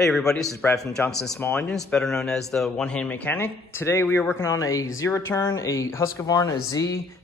Hey everybody, this is Brad from Johnson Small Engines, better known as the One-Hand Mechanic. Today we are working on a zero-turn, a Husqvarna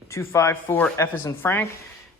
Z254 F as in Frank,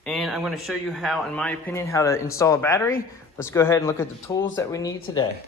and I'm going to show you how, in my opinion, how to install a battery. Let's go ahead and look at the tools that we need today.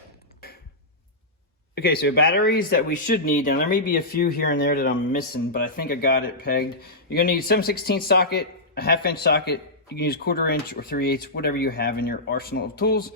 Okay, so batteries that we should need, and there may be a few here and there that I'm missing, but I think I got it pegged. You're going to need a 7/16 socket, a 1/2 inch socket. You can use 1/4 inch or 3/8, whatever you have in your arsenal of tools.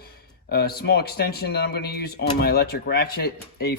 A small extension that I'm going to use on my electric ratchet, a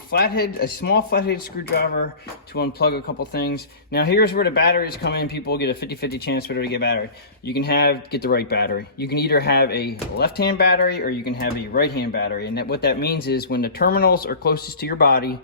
small flathead screwdriver to unplug a couple things. Now here's where the batteries come in. People get a 50-50 chance whether to get a battery. You can get the right battery. You can either have a left-hand battery or you can have a right-hand battery. And what that means is when the terminals are closest to your body,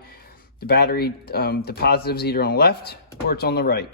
the battery, the positive's either on the left or it's on the right.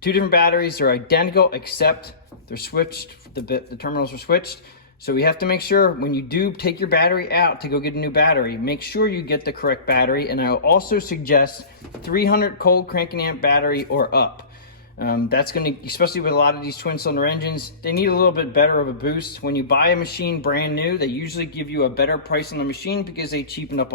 Two different batteries are identical except they're switched, the terminals are switched. So we have to make sure when you do take your battery out to go get a new battery, make sure you get the correct battery. And I'll also suggest 300 cold cranking amp battery or up. That's going to, especially with a lot of these twin cylinder engines, they need a little bit better of a boost. When you buy a machine brand new, they usually give you a better price on the machine because they cheapen up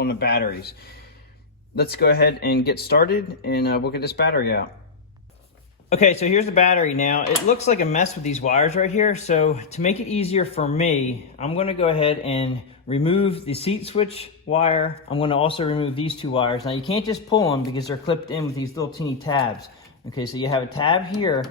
on the batteries. Let's go ahead and get started and we'll get this battery out. Okay, so here's the battery now. It looks like a mess with these wires right here. So to make it easier for me, I'm gonna go ahead and remove the seat switch wire. I'm gonna also remove these two wires. Now you can't just pull them because they're clipped in with these little teeny tabs. Okay, so you have a tab here,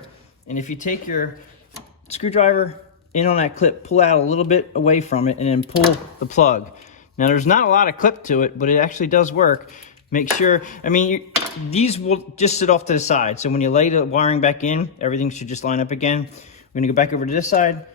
and if you take your screwdriver in on that clip, pull out a little bit away from it, and then pull the plug. Now there's not a lot of clip to it, but it actually does work. Make sure, these will just sit off to the side. So when you lay the wiring back in, everything should just line up again. We're gonna go back over to this side.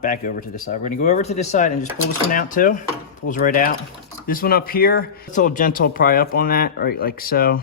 Back over to this side. We're gonna go over to this side and just pull this one out too. Pulls right out. This one up here, it's a little gentle pry up on that, right, like so.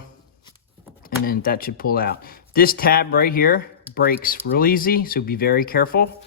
And then that should pull out. This tab right here breaks real easy, so be very careful.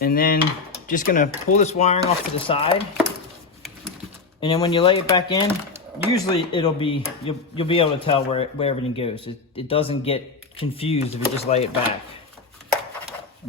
And then just gonna pull this wiring off to the side. And then when you lay it back in, usually it'll be, you'll be able to tell where everything goes. It doesn't get confused if you just lay it back.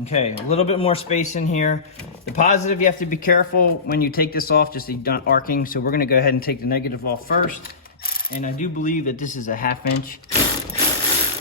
Okay, a little bit more space in here. The positive, you have to be careful when you take this off, just so you're not arcing. So we're gonna go ahead and take the negative off first. And I do believe that this is a 1/2 inch.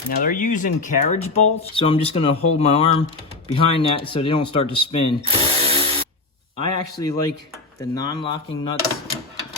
Now they're using carriage bolts, so I'm just gonna hold my arm behind that so they don't start to spin. I actually like the non-locking nuts,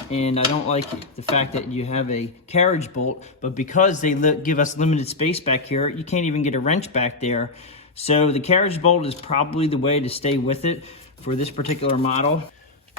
and I don't like the fact that you have a carriage bolt, but because they give us limited space back here, you can't even get a wrench back there. So the carriage bolt is probably the way to stay with it for this particular model.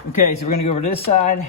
Okay, so we're gonna go over to this side.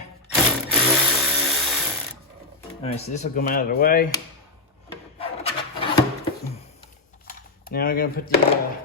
All right, so this will come out of the way. Now we're gonna put the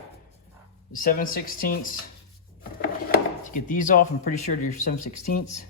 7/16. To get these off, I'm pretty sure they're 7/16.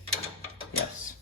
Yes.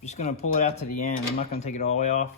Just gonna pull it out to the end. I'm not gonna take it all the way off.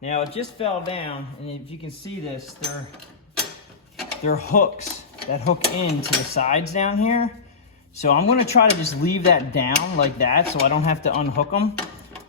Now it just fell down, and if you can see this, they're hooks that hook into the sides down here. So I'm gonna try to just leave that down like that so I don't have to unhook them.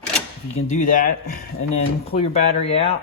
If you can do that, and then pull your battery out.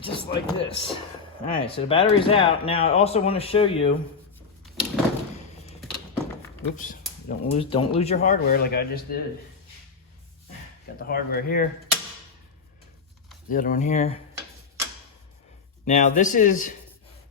Just like this. All right, so the battery's out. Now I also want to show you, oops, don't lose your hardware like I just did. Got the hardware here, the other one here. Now this is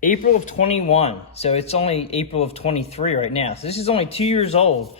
April of 21, so it's only April of 23 right now. So this is only 2 years old.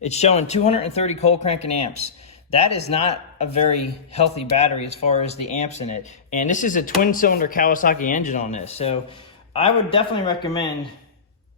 It's showing 230 cold cranking amps. That is not a very healthy battery as far as the amps in it. And this is a twin cylinder Kawasaki engine on this. So I would definitely recommend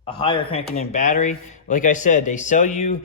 a higher cranking amp battery. Like I said, they sell you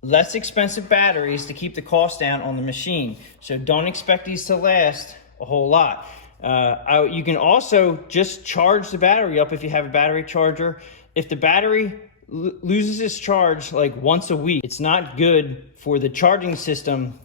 less expensive batteries to keep the cost down on the machine. So don't expect these to last a whole lot. You can also just charge the battery up if you have a battery charger. If the battery loses its charge like once a week, it's not good for the charging system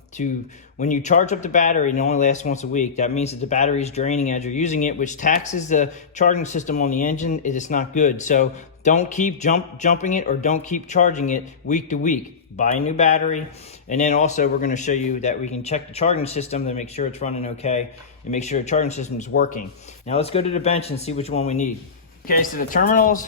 when you charge up the battery and it only lasts once a week. That means that the battery is draining as you're using it, which taxes the charging system on the engine. It is not good. So don't keep jumping it, or don't keep charging it week to week. Buy a new battery. And then also we're going to show you that we can check the charging system to make sure it's running okay. and make sure the charging system is working. Now let's go to the bench and see which one we need. Okay, so the terminals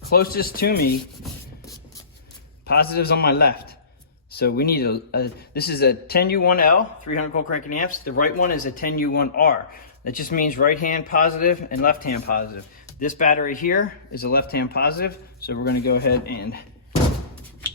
closest to me, positive's on my left. So we need this is a 10U1L, 300 volt cranking amps. The right one is a 10U1R. That just means right hand positive and left hand positive. This battery here is a left hand positive. So we're gonna go ahead and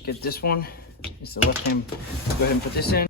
get this one. It's the left hand, go ahead and put this in.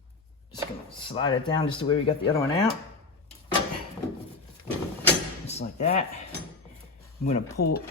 Just gonna slide it down just the way we got the other one out. Just like that. I'm gonna pull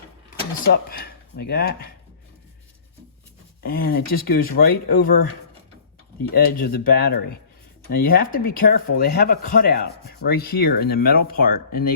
this up like that. And it just goes right over the edge of the battery. Now you have to be careful. They have a cutout right here in the metal part, and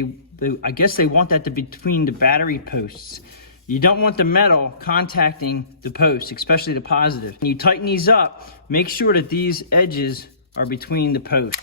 I guess they want that to be between the battery posts. You don't want the metal contacting the posts, especially the positive. When you tighten these up, make sure that these edges are between the posts.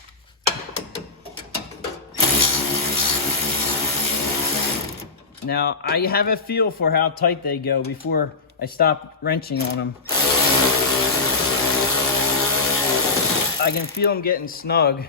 Now, I have a feel for how tight they go before I stop wrenching on them. I can feel them getting snug,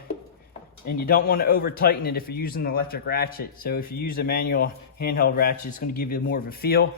and you don't want to over tighten it if you're using the electric ratchet. So if you use a manual handheld ratchet, it's going to give you more of a feel,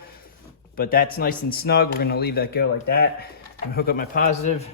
but that's nice and snug. We're going to leave that go like that. I'm going to hook up my positive.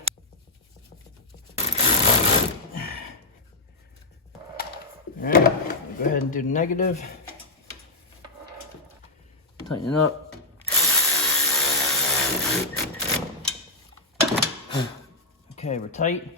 All right, go ahead and do the negative. Tighten it up. Okay, we're tight.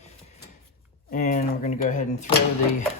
And we're gonna go ahead and throw the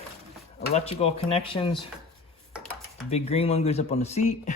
electrical connections. The big green one goes up on the seat,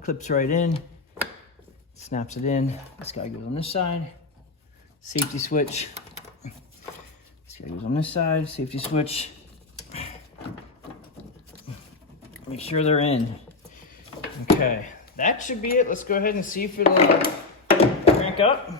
clips right in, snaps it in. This guy goes on this side, safety switch. This guy goes on this side, safety switch. Make sure they're in. Okay, that should be it. Let's go ahead and see if it'll crank up.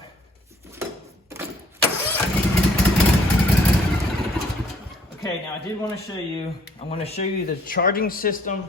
Okay, now I did want to show you, I'm going to show you the charging system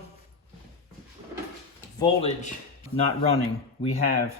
voltage not running. We have,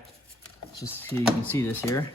just so you can see this here,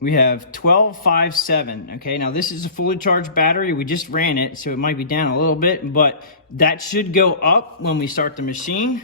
we have 1257. Okay, now this is a fully charged battery. We just ran it, so it might be down a little bit, but that should go up when we start the machine.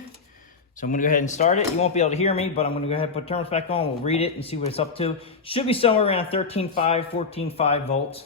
So I'm gonna go ahead and start it. You won't be able to hear me, but I'm gonna go ahead and put terminals back on. We'll read it and see what it's up to. Should be somewhere around 13.5, 14.5 volts.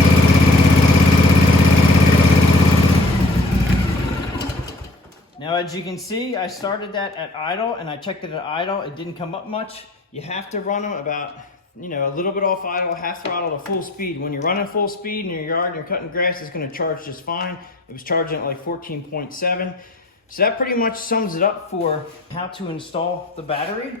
Now, as you can see, I started that at idle and I checked it at idle. It didn't come up much. You have to run them about, a little bit off idle, half throttle to full speed. When you're running full speed in your yard and you're cutting grass, it's gonna charge just fine. It was charging at like 14.7. So that pretty much sums it up for how to install the battery.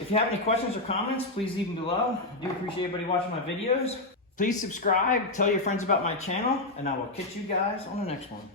If you have any questions or comments, please leave them below. I do appreciate everybody watching my videos. Please subscribe, tell your friends about my channel, and I will catch you guys on the next one.